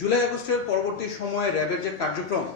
জুলাই আগস্টের পরবর্তী সময়ে র্যাবের যে কার্যক্রম,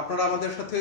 আপনারা আমাদের সাথে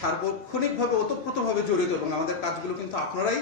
সার্বক্ষণিকভাবে ওতপ্রোতভাবে জড়িত এবং আমাদের কাজগুলো কিন্তু আপনারাই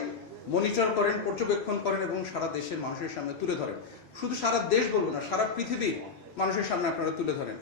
মনিটর করেন, পর্যবেক্ষণ করেন এবং সারা দেশের মানুষের সামনে তুলে ধরেন। শুধু সারা দেশ বলবো না, সারা পৃথিবীর মানুষের সামনে আপনারা তুলে ধরেন।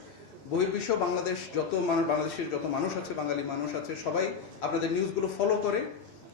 বহির্বিশ্ব, বাংলাদেশের যত মানুষ আছে, বাঙালি মানুষ আছে, সবাই আপনাদের নিউজগুলো ফলো করে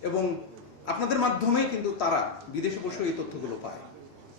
এবং আপনাদের মাধ্যমেই কিন্তু তারা বিদেশে বসে এই তথ্যগুলো পায়।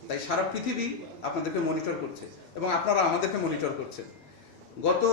তাই সারা পৃথিবী আপনাদেরকে মনিটর করছে এবং আপনারা আমাদেরকে মনিটর করছেন। গত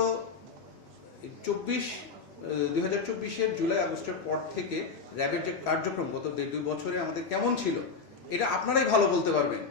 2024-এর জুলাই আগস্টের পর থেকে র্যাবের যে কার্যক্রম গত 1.5-2 বছরে আমাদের কেমন ছিল, এটা আপনারাই ভালো বলতে পারবেন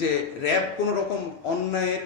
যে র্যাব কোনো রকম অন্যায়ের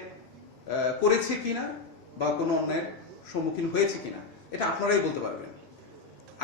করেছে কিনা বা কোনো অন্যায়ের সম্মুখীন হয়েছে কিনা, এটা আপনারাই বলতে পারবেন।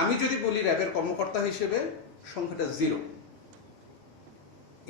আমি যদি বলি র্যাবের কর্মকর্তা হিসেবে সংখ্যাটা 0।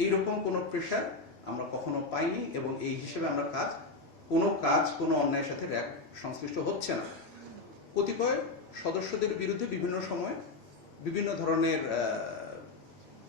এইরকম কোনো প্রেশার আমরা কখনো পাইনি এবং এই হিসেবে আমরা কোনো অন্যায়ের সাথে র্যাব সংশ্লিষ্ট হচ্ছে না। কতিপয় সদস্যদের বিরুদ্ধে বিভিন্ন সময় বিভিন্ন ধরনের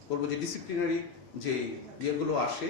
বলবো যে ডিসিপ্লিনারি যে ইয়েগুলো আসে,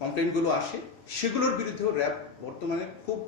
কমপ্লেনগুলো আসে, সেগুলোর বিরুদ্ধেও র্যাব বর্তমানে খুব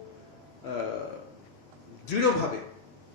দৃঢ়ভাবে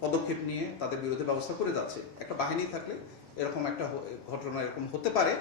পদক্ষেপ নিয়ে তাদের বিরুদ্ধে ব্যবস্থা করে যাচ্ছে। একটা বাহিনী থাকলে এরকম একটা ঘটনা এরকম হতে পারে,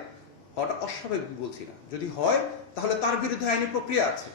হওয়াটা অস্বাভাবিক বলছি না। যদি হয় তাহলে তার বিরুদ্ধে আইনি প্রক্রিয়া আছে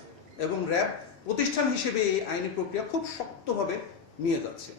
এবং র্যাব প্রতিষ্ঠান হিসেবে এই আইনি প্রক্রিয়া খুব শক্তভাবে নিয়ে যাচ্ছে।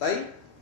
তাই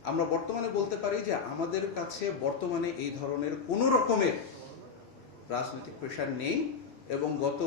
আমরা বর্তমানে বলতে পারি যে আমাদের কাছে বর্তমানে এই ধরনের কোনো রকমের রাজনৈতিক প্রেশার নেই এবং গত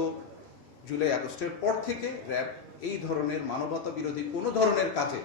জুলাই আগস্টের পর থেকে র্যাব এই ধরনের মানবতা বিরোধী কোনো ধরনের কাজে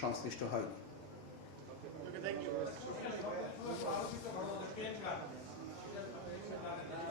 সংশ্লিষ্ট হয়নি।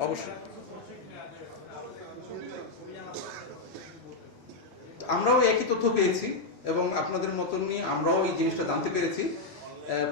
অবশ্যই আমরাও একই তথ্য পেয়েছি এবং আপনাদের মতনই আমরাও এই জিনিসটা জানতে পেরেছি।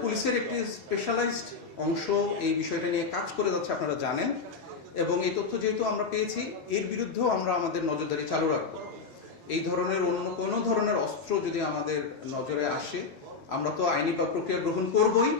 পুলিশের একটি স্পেশালাইজড অংশ এই বিষয়টা নিয়ে কাজ করে যাচ্ছে, আপনারা জানেন, এবং এই তথ্য যেহেতু আমরা পেয়েছি এর বিরুদ্ধেও আমরা আমাদের নজরদারি চালু রাখবো। এই ধরনের অন্য কোনো ধরনের অস্ত্র যদি আমাদের নজরে আসে আমরা তো আইনি প্রক্রিয়া গ্রহণ করবই।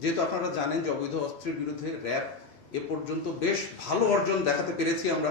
যেহেতু আপনারা জানেন যে অবৈধ অস্ত্রের বিরুদ্ধে র্যাব এ পর্যন্ত বেশ ভালো অর্জন দেখাতে পেরেছি আমরা।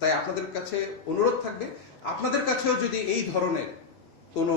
তাই আপনাদের কাছে অনুরোধ থাকবে, আপনাদের কাছেও যদি এই ধরনের কোনো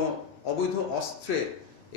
অবৈধ অস্ত্রের,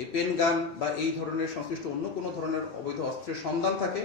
এই পেন গান বা এই ধরনের সংশ্লিষ্ট অন্য কোনো ধরনের অবৈধ অস্ত্রের সন্ধান থাকে,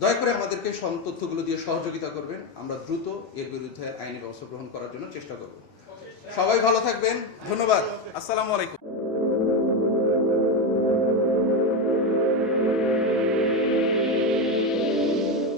দয়া করে আমাদেরকে তথ্যগুলো দিয়ে সহযোগিতা করবেন। আমরা দ্রুত এর বিরুদ্ধে আইনি ব্যবস্থা গ্রহণ করার জন্য চেষ্টা করব। সবাই ভালো থাকবেন, ধন্যবাদ, আসসালামু আলাইকুম।